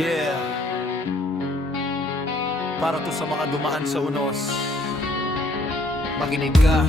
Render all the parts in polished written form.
Yeah. Para to sa mga dumaan sa unos. Makinig ka.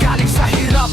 Galing sa hirap,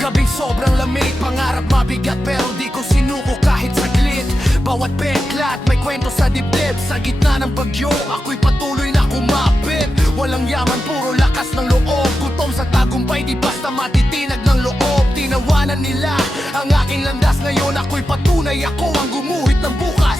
gabing sobrang lamig. Pangarap mabigat pero di ko sinuko kahit saglit. Bawat beklat may kwento sa dibdib. Sa gitna ng bagyo, ako'y patuloy na kumapit. Walang yaman, puro lakas ng loob. Gutom sa tagumpay, di basta matitinag ng loob. Tinawanan nila ang aking landas. Ngayon ako'y patunay, ako ang gumuhit ng bukas.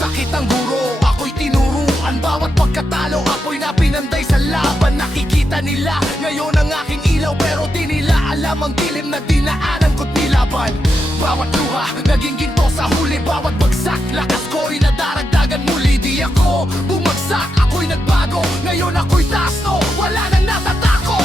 Sakit ang guro, ako'y tinuruan. Bawat pagkatalo, ako'y napinanday sa laban. Nakikita nila ngayon ang aking ilaw, pero di nila alam ang dilim na dinaanan ko't nilaban. Bawat luha, naging ginto sa huli. Bawat bagsak, lakas ko'y nadaragdagan muli. Di ako bumagsak, ako'y nagbago. Ngayon ako'y taas, no, wala nang natatakot.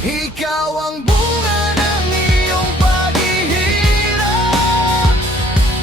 Ikaw ang bunga ng iyong paghihirap.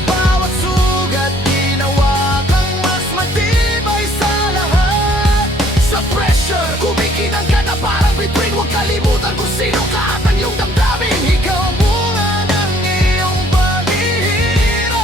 Bawat sugat ginawa kang mas matibay sa lahat. Sa pressure, kumikinang ka na parang between. Huwag kalimutan kung sino ka at ang iyong damdamin. Ikaw ang bunga ng iyong paghihirap.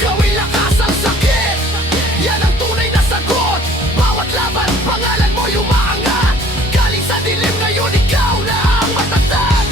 Gawin lakas ang sakit, yan ang tunay na sagot. Bawat laban, pangalan mo umaangat. Galing sa dilim, ngayon ikaw na ang matatag.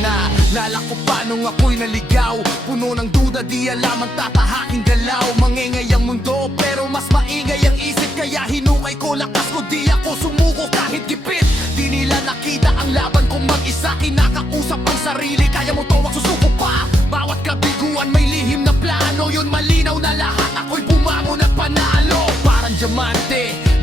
Naalala ko pa nung ako'y naligaw, puno ng duda, di alam ang tatahaking galaw. Mangingay ang mundo pero mas maingay ang isip. Kaya hinukay ko lakas ko, di ako sumuko kahit gipit. Di nila nakita ang laban kong mag-isa. Kinakausap ang sarili, kaya mo to, wag susuko pa. Bawat kabiguan may lihim na plano. Yun malinaw na lahat, ako'y bumangon at panalo. Parang diamante,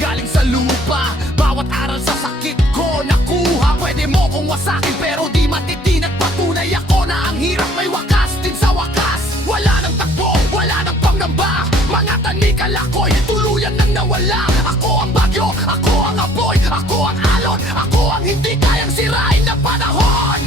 galing sa lupa. Bawat aral sa sakit ko nakuha. Pwede mo kong wasakin pero di matitinag. Patunay ako na ang hirap may wakas. Din sa wakas, wala nang takbo, wala nang pangamba. Mga tanikal ako'y tuluyan nang nawala. Ako ang bagyo, ako ang apoy, ako ang alon, ako ang hindi kayang sirain ng panahon.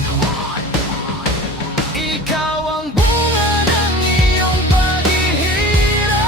Ikaw ang bunga ng iyong paghihirap.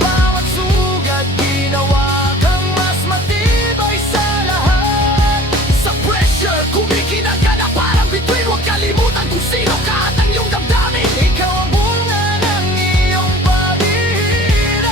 Bawat sugat ginawa kang mas matibay sa lahat. Sa pressure, kumikinang ka na parang between. Huwag kalimutan kung sino ka at ang iyong damdamin. Ikaw ang bunga ng iyong paghihirap.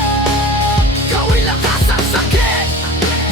Gawin lakas ang sakit,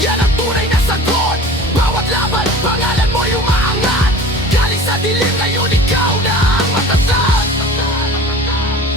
yan ang tunay na sagot. Bawat laban, pangalan mo umaangat. Galing sa dilim, ngayon ikaw na ang matatag.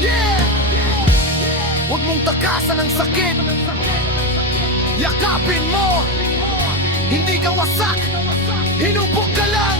Yeah! Huwag mong takasan ang sakit, yakapin mo. Hindi ka wasak, hinubog ka lang,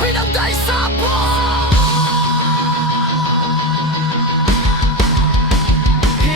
pinanday sa buwan.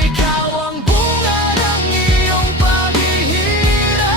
Ikaw ang bunga ng iyong paghihirap.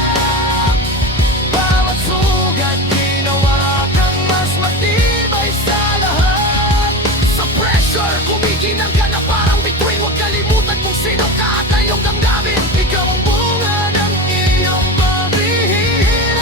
Bawat sugat ginawa kang mas matibay sa lahat. Sa pressure, kumikinang ka na parang between. Huwag kalimutan kung sino ka at ang iyong damdamin. Ikaw ang bunga ng iyong paghihirap.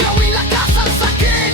Gawin lakas ang sakit,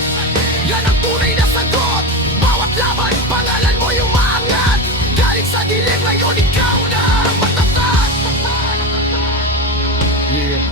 yan ang tunay na sagot. Bawat laban, pangalan mo umaangat. Galing sa dilim, ngayon ikaw na ang matatag. Yeah.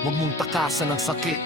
Huwag mong takasan ang sakit,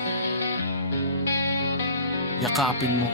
yakapin mo.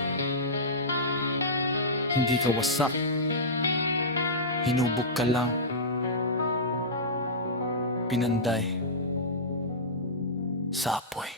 Hindi ka wasak, hinubog ka lang, pinanday sa apoy.